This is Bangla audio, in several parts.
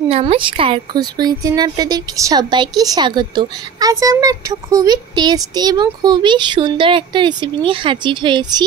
নমস্কার, খুশবু কিচেনে আপনাদেরকে সবাইকে স্বাগত। আজ আমরা একটা খুবই টেস্টি এবং খুবই সুন্দর একটা রেসিপি নিয়ে হাজির হয়েছি।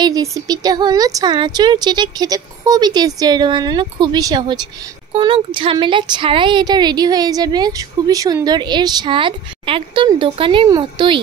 এই রেসিপিটা হলো চানাচুর, যেটা খেতে খুবই টেস্টি। এটা বানানো খুবই সহজ, কোনো ঝামেলা ছাড়াই এটা রেডি হয়ে যাবে। খুবই সুন্দর এর স্বাদ, একদম দোকানের মতোই।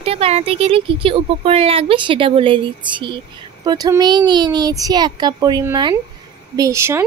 এটা বানাতে গেলে কী কী উপকরণ লাগবে সেটা বলে দিচ্ছি। প্রথমেই নিয়ে নিয়েছি 1 কাপ পরিমাণ বেসন,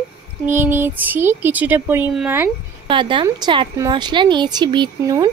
নিয়ে নিয়েছি কিছুটা পরিমাণ বাদাম, চাট মশলা নিয়েছি, বিট নুন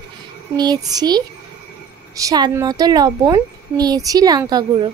নিয়েছি, স্বাদ মতো লবণ নিয়েছি, লঙ্কা গুঁড়ো।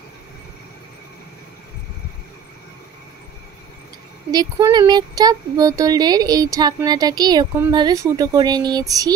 দেখুন, আমি একটা বোতলের এই ঢাকনাটাকে এরকমভাবে ফুটো করে নিয়েছি।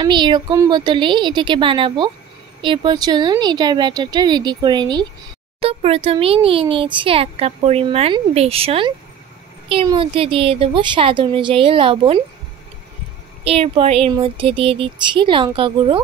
আমি এরকম বোতলে এটাকে বানাবো। এরপর চলুন এটার ব্যাটারটা রেডি করে নিই। তো প্রথমেই নিয়ে নিয়েছি 1 কাপ পরিমাণ বেসন, এর মধ্যে দিয়ে দেবো স্বাদ অনুযায়ী লবণ। এরপর এর মধ্যে দিয়ে দিচ্ছি লঙ্কা গুঁড়ো,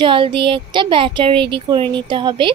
জল দিয়ে একটা ব্যাটার রেডি করে নিতে হবে।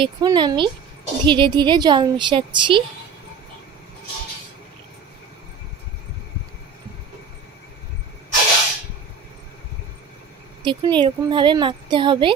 দেখুন, আমি ধীরে ধীরে জল মেশাচ্ছি। দেখুন, এরকমভাবে মাখতে হবে।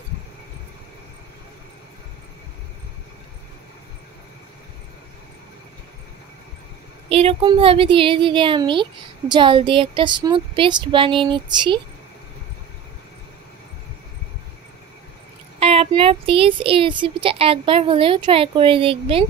এরকমভাবে ধীরে ধীরে আমি জল দিয়ে একটা স্মুথ পেস্ট বানিয়ে নিচ্ছি। আর আপনারা প্লিজ এই রেসিপিটা একবার হলেও ট্রাই করে দেখবেন,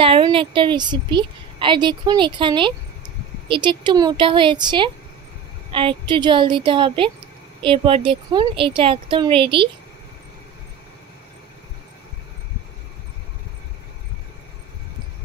দারুণ একটা রেসিপি। আর দেখুন, এখানে এটা একটু মোটা হয়েছে, আর একটু জল দিতে হবে। এরপর দেখুন, এটা একদম রেডি।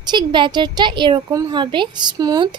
ঠিক ব্যাটারটা এরকম হবে, স্মুথ,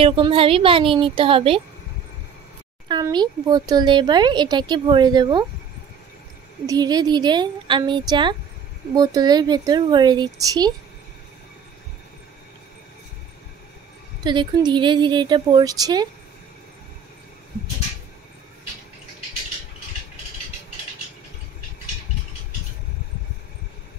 এরকমভাবেই বানিয়ে নিতে হবে। আমি বোতলে এবার এটাকে ভরে দেব। ধীরে ধীরে আমি যা বোতলের ভেতর ভরে দিচ্ছি। তো দেখুন, ধীরে ধীরে এটা পড়ছে।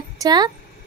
একটা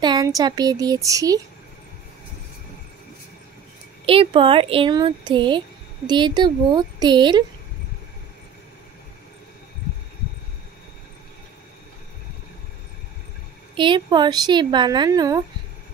প্যান চাপিয়ে দিয়েছি। এরপর এর মধ্যে দিয়ে দেবো তেল। এরপর সেই বানানো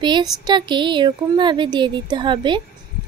পেস্টটাকে এরকমভাবে দিয়ে দিতে হবে।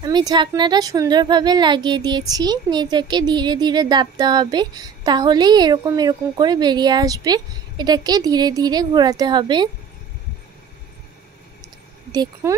আমি ঢাকনাটা সুন্দরভাবে লাগিয়ে দিয়েছি। এটাকে ধীরে ধীরে দাবতে হবে, তাহলেই এরকম এরকম করে বেরিয়ে আসবে। এটাকে ধীরে ধীরে ঘোরাতে হবে। দেখুন,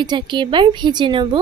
এটাকে এবার ভেজে নেব।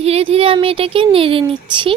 ধীরে ধীরে আমি এটাকে নেড়ে নিচ্ছি।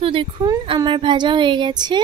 তো দেখুন, আমার ভাজা হয়ে গেছে।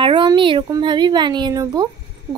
আরও আমি এরকমভাবেই বানিয়ে নেব,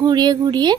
ঘুরিয়ে ঘুরিয়ে।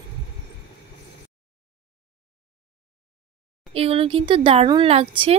এগুলো কিন্তু দারুণ লাগছে।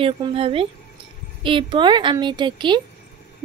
এরকমভাবে। এরপর আমি এটাকে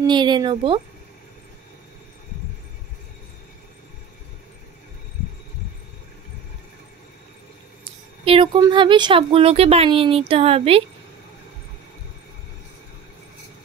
নেড়ে নেব। এরকমভাবে সবগুলোকে বানিয়ে নিতে হবে।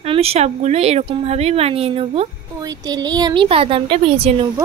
আমি সবগুলো এরকমভাবেই বানিয়ে নেব। ওই তেলেই আমি বাদামটা ভেজে নেব।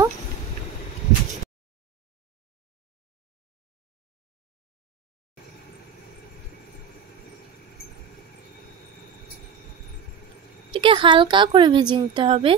এটাকে হালকা করে ভেজে নিতে হবে।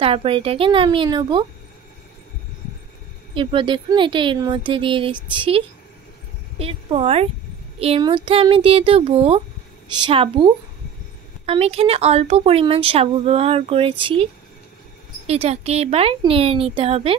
তারপর এটাকে নামিয়ে নেব। এরপর দেখুন, এটা এর মধ্যে দিয়ে দিচ্ছি। এরপর এর মধ্যে আমি দিয়ে দেবো সাবু। আমি এখানে অল্প পরিমাণ সাবু ব্যবহার করেছি। এটাকে এবার নেড়ে নিতে হবে।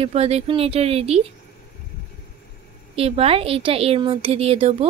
এরপর দেখুন এটা রেডি। এবার এটা এর মধ্যে দিয়ে দেবো।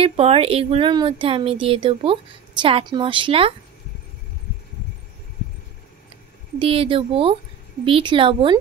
এরপর এগুলোর মধ্যে আমি দিয়ে দেবো চাট মশলা, দিয়ে দেবো বিট লবণ,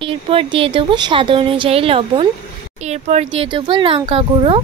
এরপর দিয়ে দেবো স্বাদ অনুযায়ী লবণ, এরপর দিয়ে দেবো লঙ্কা গুঁড়ো।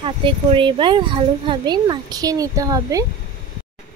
হাতে করে এবার ভালোভাবে মাখিয়ে নিতে হবে।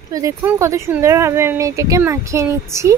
তো দেখুন কত সুন্দরভাবে আমি এটাকে মাখিয়ে নিচ্ছি।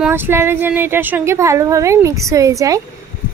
মশলাটা যেন এটার সঙ্গে ভালোভাবে মিক্স হয়ে যায়,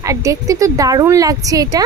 আর দেখতে তো দারুণ লাগছে এটা।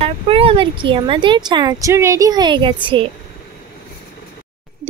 তারপরে আবার কি, আমাদের চানাচুর রেডি হয়ে গেছে।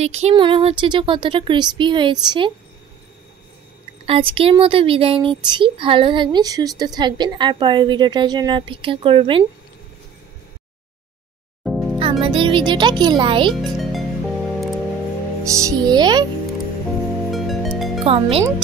দেখেই মনে হচ্ছে যে কতটা ক্রিস্পি হয়েছে। আজকের মতো বিদায় নিচ্ছি। ভালো থাকবেন, সুস্থ থাকবেন, আর পরের ভিডিওটার জন্য অপেক্ষা করবেন। আমাদের ভিডিওটাকে লাইক, শেয়ার, কমেন্ট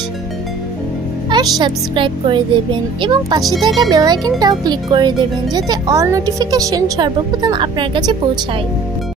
আর সাবস্ক্রাইব করে দেবেন, এবং পাশে থাকা বেল আইকনটাও ক্লিক করে দেবেন, যাতে অল নোটিফিকেশন সর্বপ্রথম আপনার কাছে পৌঁছায়।